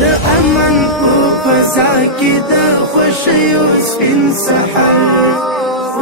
د امن په فضا کې د خوښیو سپین سحر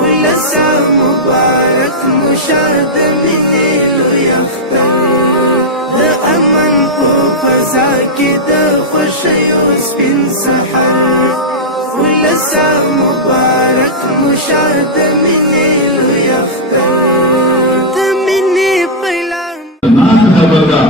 ولسا مبارک مشاد مینې لوی اختر د امن په فضا کې د خوښیو سپین سحر ولسا مبارک مشاد مینې لوی اختر د مینې پیلام ناس خبر ده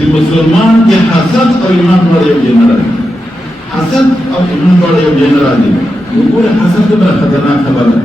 چې مسلمان کې حسد او ایمان ور یو جنرال حسد او ایمان ور یو جنرال دي وګوره حسد د خطرناک خبره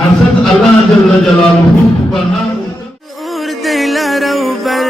حسد الله جل جلاله پنا اور دی لارو بر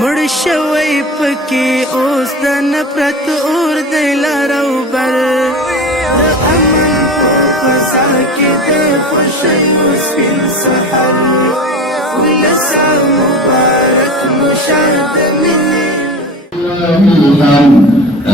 مړ شوی پکې اوس د نفرت اور دی لارو بر د امن په فضا کې د خوښیو سپین سحر ولسا مبارک مشاد مینې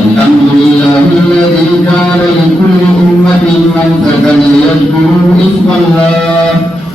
الحمد لله الذي جعل لكل أمة منسكا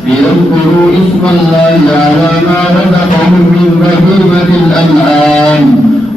ليذكروا اسم الله على ما رزقهم من بهيمة الأنعام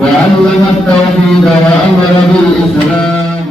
وعلم التوحيد وأمر بالإسلام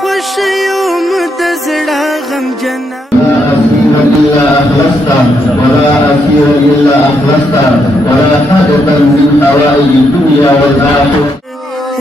خوشیو مدزړه غم جنا لا أسير إلا أخلصته ولا أسير إلا أخلصته ولا حاجة من حوائج الدنيا والآخرة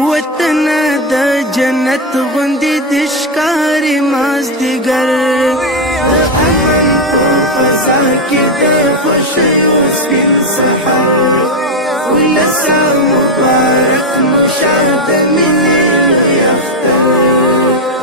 وطن د جنت غوندې د ښکاري مازدیګر د امن په فضا کې د خوښیو سپین سحر ولسا مبارک مشاد مینې لوی اختر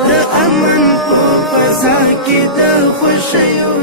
د امن په فضا کې د خوښیو